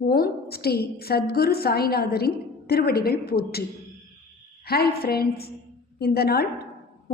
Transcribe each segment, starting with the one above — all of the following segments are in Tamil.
ஓம் ஸ்ரீ சத்குரு சாய்நாதரின் திருவடிகள் போற்றி. ஹாய் ஃப்ரெண்ட்ஸ், இந்த நாள்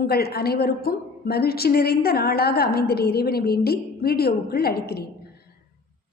உங்கள் அனைவருக்கும் மகிழ்ச்சி நிறைந்த நாளாக அமைந்திட இறைவனை வேண்டி வீடியோவுக்குள் அளிக்கிறேன்.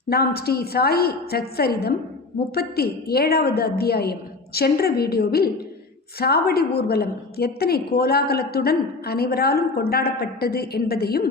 நாம் ஸ்ரீ சாயி சச்சரிதம் 37வது அத்தியாயம் சென்ற வீடியோவில் சாவடி ஊர்வலம் எத்தனை கோலாகலத்துடன் அனைவராலும் கொண்டாடப்பட்டது என்பதையும்,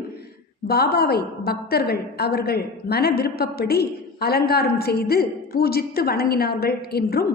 பாபாவை பக்தர்கள் அவர்கள் மன விருப்பப்படி அலங்காரம் செய்து பூஜித்து வணங்கினார்கள் என்றும்,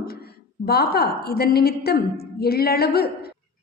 பாபா இதன் நிமித்தம் எள்ளளவு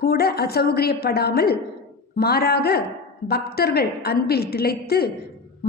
கூட அசௌகரியப்படாமல் மாறாக பக்தர்கள் அன்பில் திளைத்து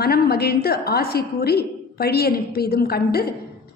மனம் மகிழ்ந்து ஆசி கூறி வழியனுப்பியதும் கண்டு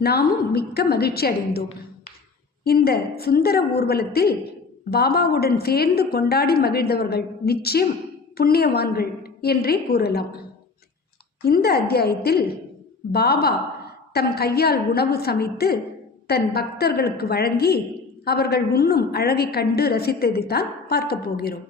நாமும் மிக்க மகிழ்ச்சி அடைந்தோம். இந்த சுந்தர ஊர்வலத்தில் பாபாவுடன் சேர்ந்து கொண்டாடி மகிழ்ந்தவர்கள் நிச்சயம் புண்ணியவான்கள் என்றே கூறலாம். இந்த அத்தியாயத்தில் பாபா தம் கையால் உணவு சமைத்து தன் பக்தர்களுக்கு வழங்கி அவர்கள் உண்ணும் அழகை கண்டு ரசித்ததைத்தான் பார்க்க போகிறோம்.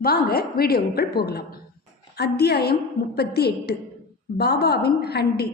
வாங்க வீடியோவுக்குள் போகலாம். அத்தியாயம் 38. பாபாவின் ஹண்டி,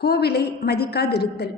கோவிலை மதிக்காதிருத்தல்,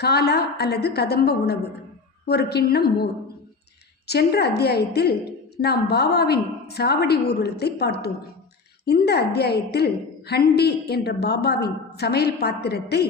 காலா அல்லது கதம்ப உணவு, ஒரு கிண்ணம் மோர். சென்ற அத்தியாயத்தில் நாம் பாபாவின் சாவடி ஊர்வலத்தை பார்த்தோம். இந்த அத்தியாயத்தில் ஹண்டி என்ற பாபாவின் சமையல் பாத்திரத்தை,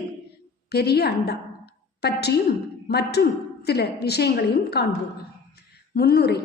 பெரிய அண்டா பற்றியும் மற்றும் சில விஷயங்களையும் காண்போம். முன்னுரை.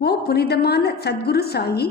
ஓ புனிதமான சத்குரு சாயி,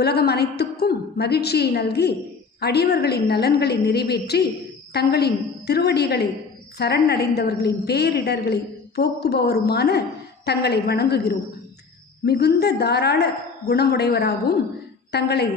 உலகம் அனைத்துக்கும் மகிழ்ச்சியை நல்கி அடியவர்களின் நலன்களை நிறைவேற்றி தங்களின் திருவடிகளை சரணடைந்தவர்களின் பேரிடர்களை போக்குபவருமான தங்களை வணங்குகிறோம். மிகுந்த தாராள குணமுடையவராகவும் தங்களை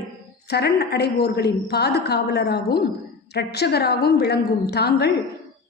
சரண் அடைவோர்களின் பாதுகாவலராகவும் இரட்சகராகவும் விளங்கும் தாங்கள்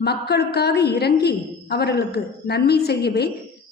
மக்களுக்காக இறங்கி அவர்களுக்கு நன்மை செய்யவே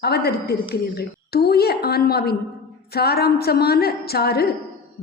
அவதரித்திருக்கிறீர்கள். தூய ஆன்மாவின் சாராம்சமான சாறு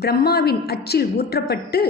பிரம்மாவின் அச்சில் ஊற்றப்பட்டு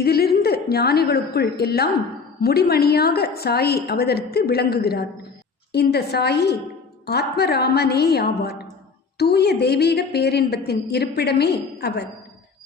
இதிலிருந்து ஞானிகளுக்குள் எல்லாம் முடிமணியாக சாயி அவதரித்து விளங்குகிறார். இந்த சாயி ஆத்மராமனேயாவார். தூய தெய்வீக பேரின்பத்தின் இருப்பிடமே அவர்.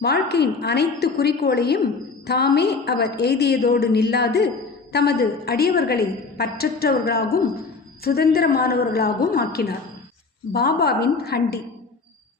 வாழ்க்கையின் அனைத்து குறிக்கோளையும் தாமே அவர் எய்தியதோடு நில்லாது தமது அடியவர்களை பற்றற்றவர்களாகவும் சுதந்திரமானவர்களாகவும் ஆக்கினார். பாபாவின் ஹண்டி.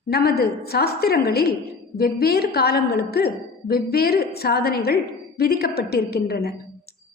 நமது சாஸ்திரங்களில் வெவ்வேறு காலங்களுக்கு வெவ்வேறு சாதனைகள் விதிக்கப்பட்டிருக்கின்றன.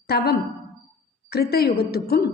தவம் கிருத்த யுகத்துக்கும்,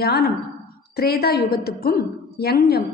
ஞானம் திரேதா யுகத்துக்கும், யஞ்ஞம்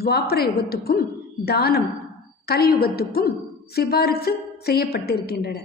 துவாபர யுகத்துக்கும், தானம் கலியுகத்துக்கும் சிபாரிசு செய்யப்பட்டிருக்கின்றன.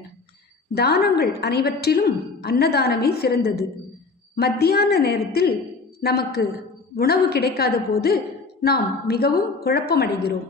தானங்கள் அனைவற்றிலும் அன்னதானமே சிறந்தது. மத்தியான நேரத்தில் நமக்கு உணவு கிடைக்காத போது நாம் மிகவும் குழப்பமடைகிறோம்.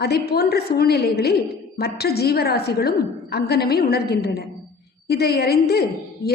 அதை போன்ற சூழ்நிலைகளில் மற்ற ஜீவராசிகளும் அங்கனமே உணர்கின்றன. இதை அறிந்து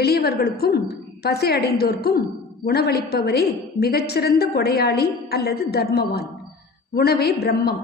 எளியவர்களுக்கும் பசி அடைந்தோர்க்கும் உணவளிப்பவரே மிகச்சிறந்த கொடையாளி அல்லது தர்மவான். உணவே பிரம்மம்.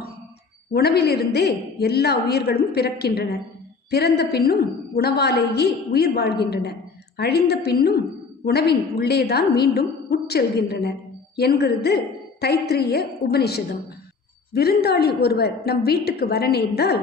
உணவிலிருந்தே எல்லா உயிர்களும் பிறக்கின்றன. பிறந்த பின்னும் உணவாலேயே உயிர் வாழ்கின்றன. அழிந்த பின்னும் உணவின் உள்ளேதான் மீண்டும் உட்செல்கின்றன என்கிறது தைத்திரிய உபனிஷதம். விருந்தாளி ஒருவர் நம் வீட்டுக்கு வர நேர்ந்தால்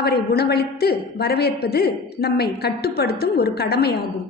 அவரை உணவளித்து வரவேற்பது நம்மை கட்டுப்படுத்தும் ஒரு கடமையாகும்.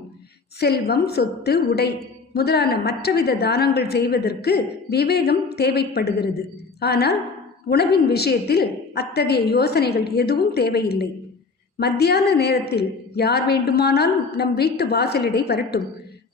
செல்வம், சொத்து, உடை முதலான மற்றவித தானங்கள் செய்வதற்கு விவேகம் தேவைப்படுகிறது. ஆனால் உணவின் விஷயத்தில் அத்தகைய யோசனைகள் எதுவும் தேவையில்லை. மத்தியான நேரத்தில் யார் வேண்டுமானாலும் நம் வீட்டு வாசலிடை வரட்டும்,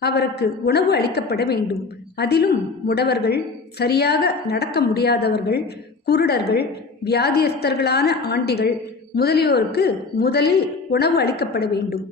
அவருக்கு உணவு அளிக்கப்பட வேண்டும். அதிலும் முடவர்கள், சரியாக நடக்க முடியாதவர்கள், குருடர்கள், வியாதியஸ்தர்களான ஆண்டிகள் முதலியோருக்கு முதலில் உணவு அளிக்கப்பட வேண்டும்.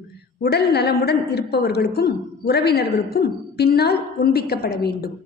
உடல் நலமுடன் இருப்பவர்களுக்கும் உறவினர்களுக்கும் பின்னால் உண்பிக்கப்பட வேண்டும்.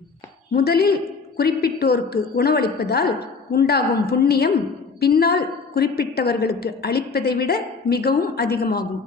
முதலில் குறிப்பிட்டோருக்கு உணவளிப்பதால் உண்டாகும் புண்ணியம் பின்னால் குறிப்பிட்டவர்களுக்கு அளிப்பதை விட மிகவும் அதிகமாகும்.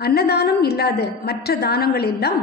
அன்னதானம் இல்லாத மற்ற தானங்கள் எல்லாம்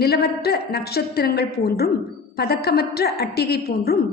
நிலவற்ற நட்சத்திரங்கள் போன்றும், பதக்கமற்ற அட்டிகை போன்றும்,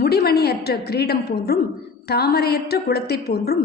முடிமணியற்ற கிரீடம் போன்றும், தாமரையற்ற குளத்தை போன்றும்,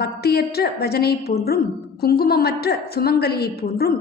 பக்தியற்ற பஜனை போன்றும், குங்குமமற்ற சுமங்கலியை போன்றும்,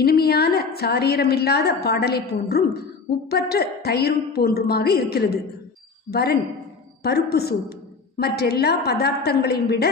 இனிமையான சாரீரமில்லாத பாடலை போன்றும், உப்பற்ற தயிர் போன்றுமாக இருக்கிறது. வரன் பருப்பு சூப் மற்றெல்லா பதார்த்தங்களையும் விட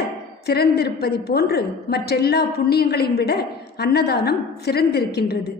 சிறந்திருப்பதை போன்று மற்றெல்லா புண்ணியங்களையும் விட அன்னதானம் சிறந்திருக்கின்றது.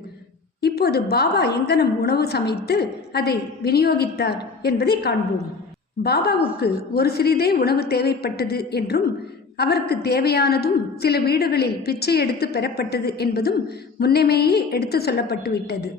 இப்போது பாபா எங்கனம் உணவு சமைத்து அதை விநியோகித்தார் என்பதை காண்போம். பாபாவுக்கு ஒரு சிறிதே உணவு தேவைப்பட்டது என்றும் அவருக்கு தேவையானதும் சில வீடுகளில் பிச்சை எடுத்து பெறப்பட்டது என்பதும் முன்னமேயே எடுத்து சொல்லப்பட்டுவிட்டது.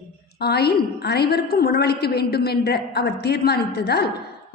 ஆயின் அனைவருக்கும் உணவளிக்க வேண்டும் என்ற அவர் தீர்மானித்ததால்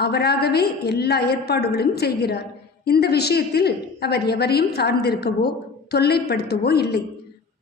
அவராகவே எல்லா ஏற்பாடுகளையும் செய்கிறார். இந்த விஷயத்தில் அவர் எவரையும் சார்ந்திருக்கவோ தொல்லைப்படுத்தவோ இல்லை.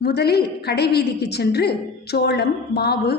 முதலில் கடைவீதிக்கு சென்று சோளம், மாவு,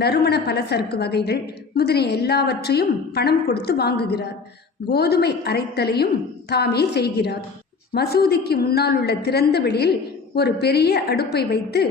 நறுமண பலசரக்கு வகைகள் முதலிய எல்லாவற்றையும் பணம் கொடுத்து வாங்குகிறார். கோதுமை அரைத்தலையும் தாமே செய்கிறார். மசூதிக்கு முன்னால் உள்ள திறந்த வெளியில் ஒரு பெரிய அடுப்பை வைத்து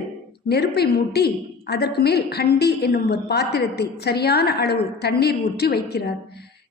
நெருப்பை மூட்டி அதற்கு மேல் ஹண்டி என்னும் ஒரு பாத்திரத்தை சரியான அளவு தண்ணீர் ஊற்றி வைக்கிறார்.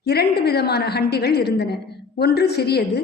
2 விதமான ஹண்டிகள் இருந்தன. ஒன்று சிறியது,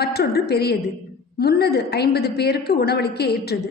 மற்றொன்று பெரியது. முன்னது 50 பேருக்கு உணவளிக்க ஏற்றது,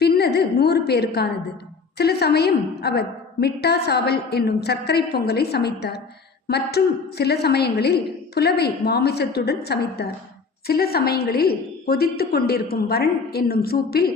பின்னது 100 பேருக்கானது. சில சமயம் அவர் மிட்டா சாவல் என்னும் சர்க்கரை பொங்கலை சமைத்தார். மற்றும் சில சமயங்களில் புலவை மாமிசத்துடன் சமைத்தார். சில சமயங்களில் கொதித்து கொண்டிருக்கும் வரன் என்னும் சூப்பில்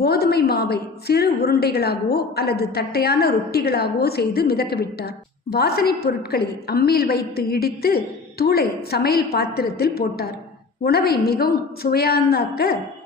கோதுமை மாவை சிறு உருண்டைகளாகவோ அல்லது தட்டையான ரொட்டிகளாகவோ செய்து மிதக்கவிட்டார். வாசனை பொருட்களை அம்மியில் வைத்து இடித்து தூளை சமையல் பாத்திரத்தில் போட்டார். உணவை மிகவும் சுவையானாக்க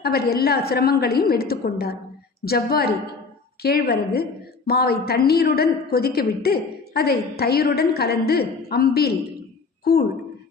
அவர் எல்லா சிரமங்களையும் எடுத்துக்கொண்டார். ஜவ்வாரி, கேழ்வரகு மாவை தண்ணீருடன் கொதிக்கவிட்டு அதை தயிருடன் கலந்து அம்பீல் கூழ்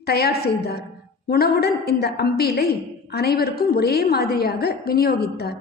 தயார் செய்தார். உணவுடன் இந்த அம்பீலை அனைவருக்கும் ஒரே மாதிரியாக விநியோகித்தார்.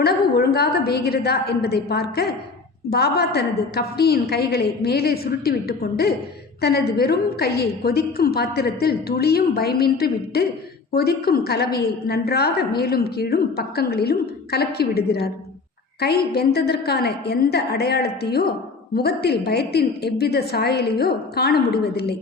உணவு ஒழுங்காக வேகிறதா என்பதை பார்க்க பாபா தனது கப்னியின் கைகளை மேலே சுருட்டிவிட்டு கொண்டு தனது வெறும் கையை கொதிக்கும் பாத்திரத்தில் துளியும் பயமின்றி விட்டு கொதிக்கும் கலவையை நன்றாக மேலும் கீழும் பக்கங்களிலும் கலக்கி விடுகிறார். கை வெந்ததற்கான எந்த அடையாளத்தையோ முகத்தில் பயத்தின் எவ்வித சாயலையோ காண முடிவதில்லை.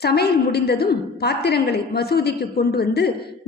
சமையல் முடிந்ததும் பாத்திரங்களை மசூதிக்கு கொண்டு வந்து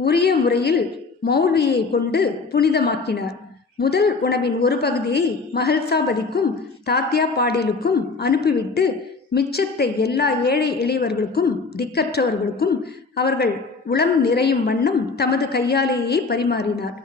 உரிய முறையில் மௌல்வியை கொண்டு புனிதமாக்கினார். முதல் உணவின் ஒரு பகுதியை மஹல்சாபதிக்கும் தாத்யா பாடேலுக்கும் அனுப்பிவிட்டு மிச்சத்தை எல்லா ஏழை எளியவர்களுக்கும் திக்கற்றவர்களுக்கும் அவர்கள் உளம் நிறையும் வண்ணம் தமது கையாலேயே பரிமாறினார்.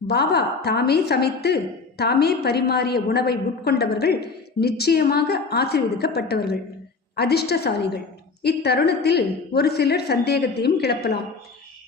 பாபா தாமே சமைத்து தாமே பரிமாறிய உணவை உட்கொண்டவர்கள் நிச்சயமாக ஆசீர்வதிக்கப்பட்டவர்கள், அதிர்ஷ்டசாலிகள். இத்தருணத்தில் ஒரு சிலர் சந்தேகத்தையும் கிளப்பலாம்.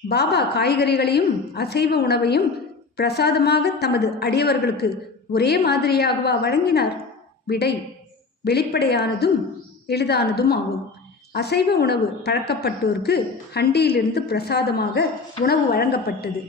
பாபா காய்கறிகளையும் அசைவ உணவையும் பிரசாதமாக தமது அடியவர்களுக்கு ஒரே மாதிரியாகவா வழங்கினார்? விடை வெளிப்படையானதும் எளிதானதும் ஆகும். அசைவ உணவு பழக்கப்பட்டோருக்கு ஹண்டியிலிருந்து பிரசாதமாக உணவு வழங்கப்பட்டது.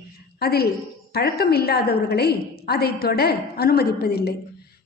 அதில் பழக்கமில்லாதவர்களை அதை தொட அனுமதிப்பதில்லை.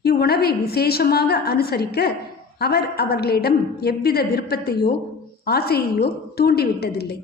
இவ்வுணவை விசேஷமாக அனுசரிக்க அவர் அவர்களிடம் எவ்வித விருப்பத்தையோ ஆசையையோ தூண்டிவிட்டதில்லை.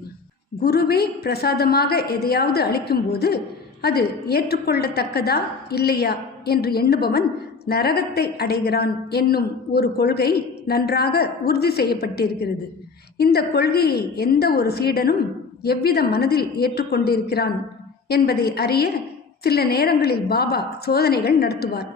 குருவே பிரசாதமாக எதையாவது அளிக்கும்போது அது ஏற்றுக்கொள்ளத்தக்கதா இல்லையா என்று எண்ணுபவன் நரகத்தை அடைகிறான் என்னும் ஒரு கொள்கை நன்றாக உறுதி செய்யப்பட்டிருக்கிறது. இந்த கொள்கையை எந்த ஒரு சீடனும் எவ்வித மனதில் ஏற்றுக்கொண்டிருக்கிறான் என்பதை அறிய சில நேரங்களில் பாபா சோதனைகள் நடத்துவார்.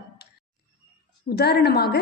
உதாரணமாக,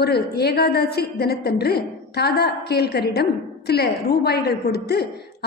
ஒரு ஏகாதசி தினத்தன்று தாதா கேல்கரிடம் சில ரூபாய்கள் கொடுத்து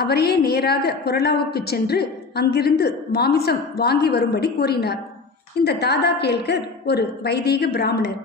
அவரையே நேராக கொரலாவுக்கு சென்று அங்கிருந்து மாமிசம் வாங்கி வரும்படி கூறினார். இந்த தாதா கேல்கர் ஒரு வைதீக பிராமணர்.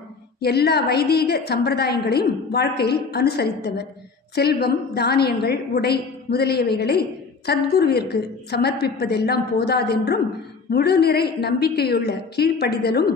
எல்லா வைதீக சம்பிரதாயங்களையும் வாழ்க்கையில் அனுசரித்தவர். செல்வம், தானியங்கள், உடை முதலியவைகளை சத்குருவிற்கு சமர்ப்பிப்பதெல்லாம் போதாதென்றும் முழு நிறை நம்பிக்கையுள்ள கீழ்ப்படிதலும்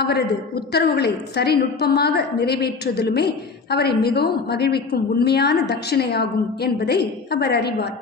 அவரது உத்தரவுகளை சரிநுட்பமாக நிறைவேற்றுதலுமே அவரை மிகவும் மகிழ்விக்கும் உண்மையான தட்சிணையாகும் என்பதை அவர் அறிவார்.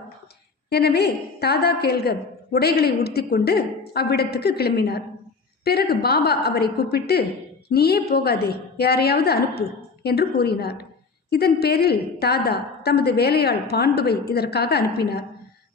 எனவே தாதா கேல்கர் உடைகளை உடுத்திக்கொண்டு அவ்விடத்துக்கு கிளம்பினார். பிறகு பாபா அவரை கூப்பிட்டு, நீயே போகாதே, யாரையாவது அனுப்பு என்று கூறினார். இதன் பேரில் தாதா தமது வேலையாள் பாண்டுவை இதற்காக அனுப்பினார்.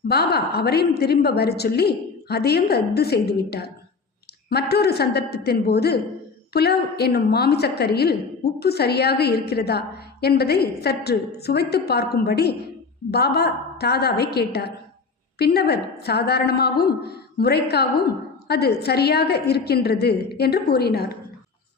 பாபா அவரையும் திரும்ப வர சொல்லி அதையும் ரத்து செய்துவிட்டார். மற்றொரு சந்தர்ப்பத்தின் போது புலாவ் என்னும் மாமிசக்கரியில் உப்பு சரியாக இருக்கிறதா என்பதை சற்று சுவைத்து பார்க்கும்படி பாபா தாதாவை கேட்டார். பின்னவர் சாதாரணமாகவும் முறைக்காகவும் அது சரியாக இருக்கின்றது என்று கூறினார்.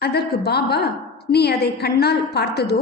அதற்கு பாபா, நீ அதை கண்ணால் பார்த்ததோ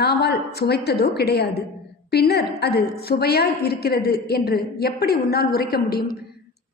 நாவால் சுவைத்ததோ கிடையாது. பின்னர் அது சுவையாய் இருக்கிறது என்று எப்படி உன்னால் உரைக்க முடியும்?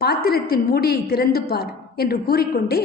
பாத்திரத்தின் மூடியை திறந்து பார் என்று கூறிக்கொண்டே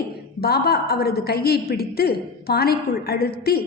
பாபா அவரது கையை பிடித்து பானைக்குள் அழுத்தி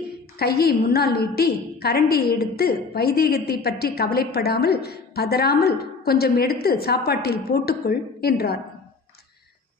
கையை முன்னால் நீட்டி கரண்டியை எடுத்து வைதீகத்தை பற்றி கவலைப்படாமல் பதறாமல் கொஞ்சம் எடுத்து சாப்பாட்டில் போட்டுக்கொள் என்றார்.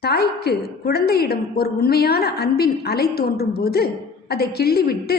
தாய்க்கு குழந்தையிடம் ஒரு உண்மையான அன்பின் அலை தோன்றும் போது அதை கிள்ளிவிட்டு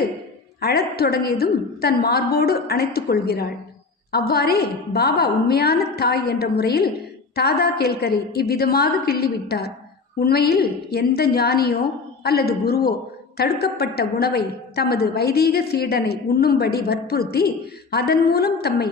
அழத் தொடங்கியதும் தன் மார்போடு அணைத்து கொள்கிறாள். அவ்வாறே பாபா உண்மையான தாய் என்ற முறையில் தாதா கேல்கரை இவ்விதமாக கிள்ளிவிட்டார். உண்மையில் எந்த ஞானியோ அல்லது குருவோ தடுக்கப்பட்ட உணவை தமது வைதீக சீடனை உண்ணும்படி வற்புறுத்தி அதன் மூலம் தம்மை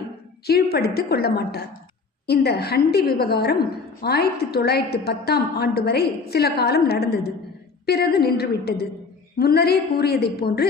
கீழ்ப்படுத்தி கொள்ள மாட்டார். இந்த ஹண்டி விவகாரம் 1910 வரை சில காலம் நடந்தது. பிறகு நின்றுவிட்டது. முன்னரே கூறியதைப் போன்று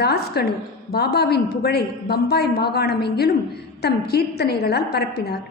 தாஸ்கனு பாபாவின் புகழை பம்பாய் மாகாணமெங்கிலும் தம் கீர்த்தனைகளால் பரப்பினார்.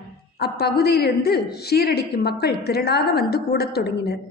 அப்பகுதியிலிருந்து ஷீரடிக்கு மக்கள் திரளாக வந்து கூடத் தொடங்கினர்.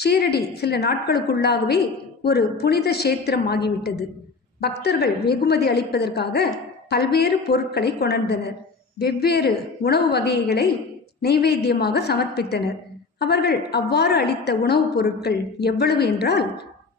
ஷீரடி சில நாட்களுக்குள்ளாகவே ஒரு புனித கஷேத்திரம் ஆகிவிட்டது. பக்தர்கள் வெகுமதி அளிப்பதற்காக பல்வேறு பொருட்களை கொணர்ந்தனர். வெவ்வேறு உணவு வகைகளை நெய்வேத்தியமாக சமர்ப்பித்தனர். அவர்கள் அவ்வாறு அளித்த உணவுப் பொருட்கள் எவ்வளவு என்றால்,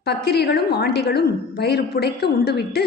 பக்கிரிகளும் ஆண்டிகளும் வயிறு புடைக்க உண்டுவிட்டு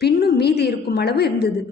பின்னும் மீதி இருக்கும் அளவு இருந்தது.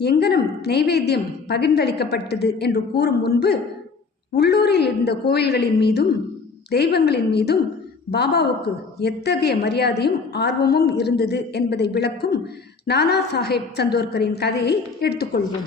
எங்கனம் நெய்வேத்தியம் பகிர்ந்தளிக்கப்பட்டது என்று கூறும் முன்பு உள்ளூரில் இருந்த கோவில்களின் மீதும் தெய்வங்களின் மீதும் பாபாவுக்கு எத்தகைய மரியாதையும் ஆர்வமும் இருந்தது என்பதை விளக்கும் நானா சாஹேப் சந்தோர்கரின் கதையை எடுத்துக்கொள்வோம்.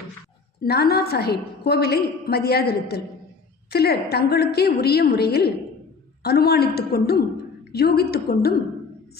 நானா சாஹேப் கோவிலை மதியாதிருத்தல். சிலர் தங்களுக்கே உரிய முறையில் அனுமானித்து கொண்டும் யூகித்து கொண்டும்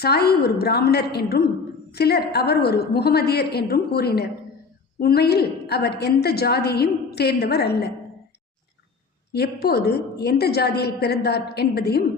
சாயி ஒரு பிராமணர் என்றும் சிலர் அவர் ஒரு முகமதியர் என்றும் கூறினர். உண்மையில் அவர் எந்த ஜாதியையும் சேர்ந்தவர் அல்ல. எப்போது எந்த ஜாதியில் பிறந்தார் என்பதையும்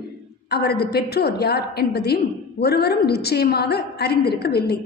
அவரது பெற்றோர் யார் என்பதையும் ஒருவரும் நிச்சயமாக அறிந்திருக்கவில்லை.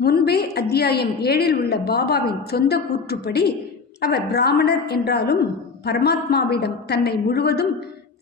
முன்பே அத்தியாயம் 7 உள்ள பாபாவின் சொந்த கூற்றுப்படி அவர் பிராமணர் என்றாலும் பரமாத்மாவிடம் தன்னை முழுவதும்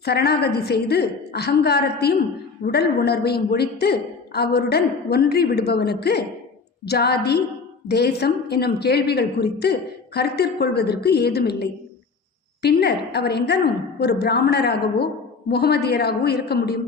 சரணாகதி செய்து அகங்காரத்தையும் உடல் உணர்வையும் ஒழித்து அவருடன் ஒன்றி விடுபவனுக்கு ஜாதி தேசம் என்னும் கேள்விகள் குறித்து கருத்திற்கொள்வதற்கு ஏதுமில்லை. பின்னர் அவர் எங்கனும் ஒரு பிராமணராகவோ முகமதியராகவோ இருக்க முடியும்.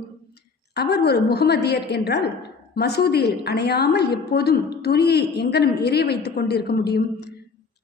அவர் ஒரு முகமதியர் என்றால் மசூதியில் அணையாமல் எப்போதும் துணியை எங்கனும் எரிய வைத்து கொண்டிருக்க முடியும்.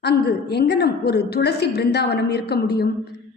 அங்கு எங்கனும் ஒரு துளசி பிருந்தாவனம் இருக்க முடியும்.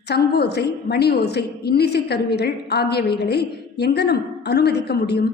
சங்கோசை, மணி ஓசை, இன்னிசை கருவிகள் ஆகியவைகளை எங்கனும் அனுமதிக்க முடியும்.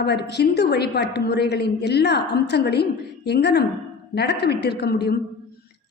அவர் ஹிந்து வழிபாட்டு முறைகளின் எல்லா அம்சங்களையும் எங்கனும் நடக்க விட்டிருக்க முடியும்.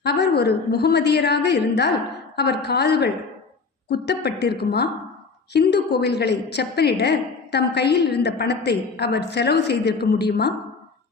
அவர் ஒரு முகமதியராக இருந்தால் அவர் காதுகள் குத்தப்பட்டிருக்குமா? ஹிந்து கோவில்களை செப்பனிட தம் கையில் இருந்த பணத்தை அவர் செலவு செய்திருக்க முடியுமா?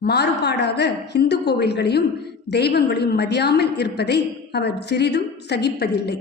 மாறுபாடாக ஹிந்து கோவில்களையும் தெய்வங்களையும் மதியாமல் இருப்பதை அவர் சிறிதும் சகிப்பதில்லை.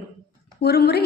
ஒருமுறை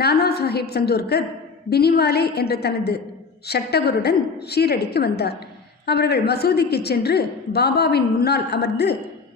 நானா சாஹேப் சந்தோர்கர் பினிவாலே என்ற தனது ஷட்டகருடன் ஷீரடிக்கு வந்தார். அவர்கள் மசூதிக்கு சென்று பாபாவின் முன்னால் அமர்ந்து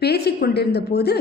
பேசிக் கொண்டிருந்த போது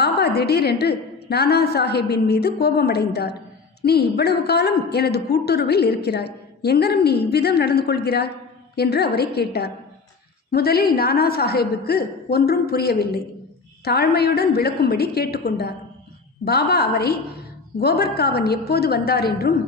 பாபா திடீரென்று நானா சாஹேப்பின் மீது கோபமடைந்தார். நீ இவ்வளவு காலம் எனது கூட்டுறவில் இருக்கிறாய், எங்கனும் நீ இவ்விதம் நடந்து கொள்கிறாய் என்று அவரை கேட்டார். முதலில் நானா சாஹேபுக்கு ஒன்றும் புரியவில்லை. தாழ்மையுடன் விளக்கும்படி கேட்டுக்கொண்டார். பாபா அவரை கோபர்காவன் எப்போது வந்தார் என்றும்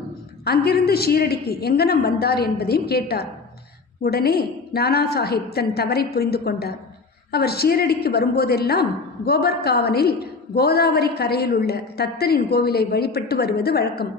அங்கிருந்து ஷீரடிக்கு எங்கனம் வந்தார் என்பதையும் கேட்டார். உடனே நானா சாஹேப் தன் தவறை புரிந்து கொண்டார். அவர் ஷீரடிக்கு வரும்போதெல்லாம் கோபர்காவனில் கோதாவரி கரையில் உள்ள தத்தரின் கோவிலை வழிபட்டு வருவது வழக்கம்.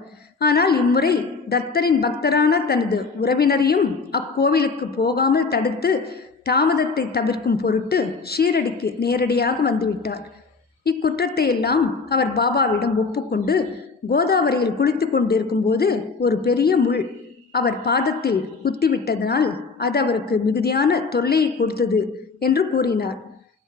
ஆனால் இம்முறை தத்தரின் பக்தரான தனது உறவினரையும் அக்கோவிலுக்கு போகாமல் தடுத்து தாமதத்தை தவிர்க்கும் பொருட்டு ஷீரடிக்கு நேரடியாக வந்துவிட்டார். இக்குற்றத்தை எல்லாம் அவர் பாபாவிடம் ஒப்புக்கொண்டு கோதாவரியில் குளித்து கொண்டிருக்கும் போது ஒரு பெரிய முள் அவர் பாதத்தில் குத்திவிட்டதனால் அது அவருக்கு மிகுதியான தொல்லையை கொடுத்தது என்று கூறினார்.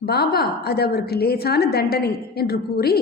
பாபா அது அவருக்கு லேசான தண்டனை என்று கூறி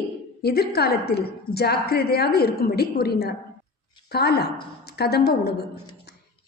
எதிர்காலத்தில் ஜாக்கிரதையாக இருக்கும்படி கூறினார். காலா கதம்ப உணவு.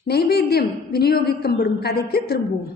நெய்வேத்தியம் விநியோகிக்கப்படும் கதைக்கு திரும்புவோம்.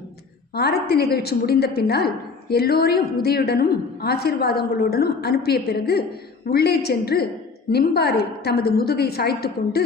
ஆரத்தி நிகழ்ச்சி முடிந்த பின்னால் எல்லோரையும் உதவியுடனும் ஆசீர்வாதங்களுடனும் அனுப்பிய பிறகு உள்ளே சென்று நிம்பாரில் தமது முதுகை சாய்த்து கொண்டு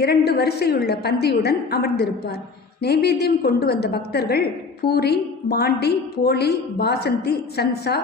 2 வரிசையுள்ள பந்தியுடன் அமர்ந்திருப்பார். நெய்வேத்தியம் கொண்டு வந்த பக்தர்கள் பூரி, மாண்டி, போலி, பாசந்தி, சன்சா,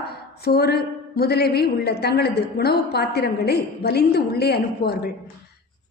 சோறு முதலியவை உள்ள தங்களது உணவு பாத்திரங்களை வலிந்து உள்ளே அனுப்புவார்கள்.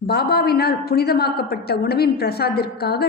பாபாவினால் புனிதமாக்கப்பட்ட உணவின் பிரசாத்திற்காக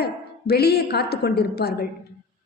வெளியே காத்து கொண்டிருப்பார்கள்.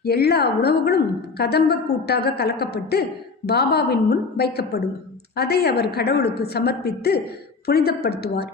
எல்லா உணவுகளும் கதம்ப கூட்டாக கலக்கப்பட்டு பாபாவின் முன் வைக்கப்படும். அதை அவர் கடவுளுக்கு சமர்ப்பித்து புனிதப்படுத்துவார்.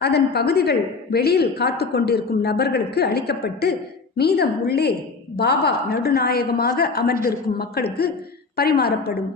அதன் பகுதிகள் வெளியில் காத்து கொண்டிருக்கும் நபர்களுக்கு அளிக்கப்பட்டு மீதம் உள்ளே பாபா நடுநாயகமாக அமர்ந்திருக்கும் மக்களுக்கு பரிமாறப்படும்.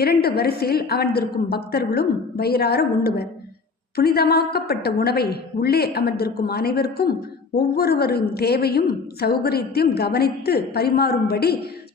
2 வரிசையில் அமர்ந்திருக்கும் பக்தர்களும் வயிறார உண்ணுவர். புனிதமாக்கப்பட்ட உணவை உள்ளே அமர்ந்திருக்கும் அனைவருக்கும் ஒவ்வொருவரின் தேவையும் சௌகரியத்தையும் கவனித்து பரிமாறும்படி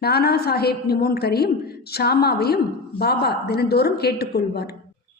நானா சாஹேப் நிமோன்கரையும் ஷாமாவையும் பாபா தினந்தோறும் கேட்டுக்கொள்வார்.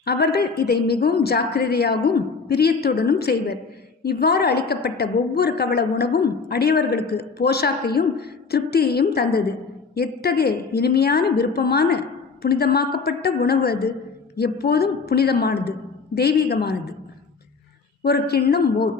அவர்கள் இதை மிகவும் ஜாக்கிரதையாகவும் பிரியத்துடனும் செய்வர். இவ்வாறு அளிக்கப்பட்ட ஒவ்வொரு கவள உணவும் அடியவர்களுக்கு போஷாக்கையும் திருப்தியையும் தந்தது. எத்தகைய இனிமையான விருப்பமான புனிதமாக்கப்பட்ட உணவு அது! எப்போதும் புனிதமானது, தெய்வீகமானது. ஒரு கிண்ணம் மோர்.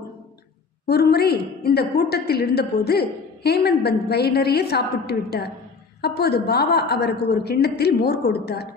ஒருமுறை இந்த கூட்டத்தில் இருந்தபோது ஹேமந்த் பந்த் வயிறு நிறைய சாப்பிட்டு விட்டார். அப்போது பாபா அவருக்கு ஒரு கிண்ணத்தில் மோர் கொடுத்தார்.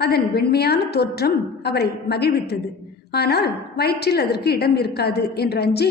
அதன் வெண்மையான தோற்றம் அவரை மகிழ்வித்தது. ஆனால் வயிற்றில் அதற்கு இடம் இருக்காது என்று அஞ்சி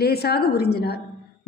லேசாக உறிஞ்சினார்.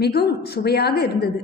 மிகவும் சுவையாக இருந்தது.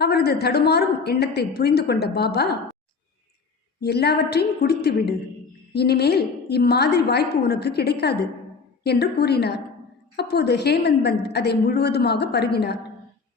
அவரது தடுமாறும் எண்ணத்தை புரிந்து கொண்ட பாபா, எல்லாவற்றையும் குடித்துவிடு, இனிமேல் இம்மாதிரி வாய்ப்பு உனக்கு கிடைக்காது என்று கூறினார். அப்போது ஹேமந்த் பந்த் அதை முழுவதுமாக பருகினார்.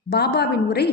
பாபாவின் உரை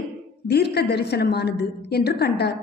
தீர்க்க தரிசனமானது என்று கண்டார்.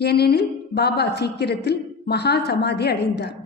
ஏனெனில் பாபா சீக்கிரத்தில் மகா சமாதி அடைந்தார்.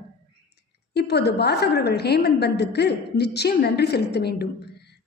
இப்போது வாசகர்கள் ஹேமந்த் பந்துக்கு நிச்சயம் நன்றி செலுத்த வேண்டும்.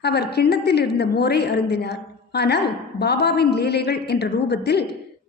அவர் கிண்ணத்தில் இருந்த மோரை அருந்தினார். ஆனால் பாபாவின் லீலைகள் என்ற ரூபத்தில்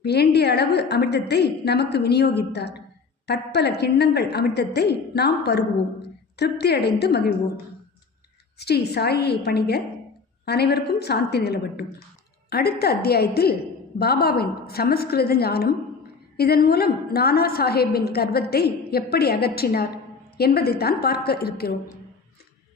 வேண்டிய அளவு அமிர்தத்தை நமக்கு விநியோகித்தார். பற்பல கிண்ணங்கள் அமிர்தத்தை நாம் பருகுவோம், திருப்தி அடைந்து மகிழ்வோம். ஸ்ரீ சாயியை பணிக. அனைவருக்கும் சாந்தி நிலவட்டும். அடுத்த அத்தியாயத்தில் பாபாவின் சமஸ்கிருத ஞானம், இதன் மூலம் நானா சாஹேப்பின் கர்வத்தை எப்படி அகற்றினார் என்பதைத்தான் பார்க்க இருக்கிறோம்.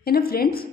என்ன ஃப்ரெண்ட்ஸ்,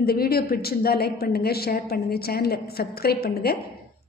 இந்த வீடியோ பிடிச்சிருந்தால் லைக் பண்ணுங்கள், ஷேர் பண்ணுங்கள், சேனலை சப்ஸ்கிரைப் பண்ணுங்கள்.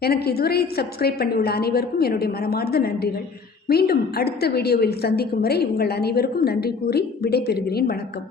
எனக்கு இதுவரை சப்ஸ்கிரைப் பண்ணியுள்ள அனைவருக்கும் என்னுடைய மனமார்ந்த நன்றிகள். மீண்டும் அடுத்த வீடியோவில் சந்திக்கும் வரை உங்கள் அனைவருக்கும் நன்றி கூறி விடை பெறுகிறேன். வணக்கம்.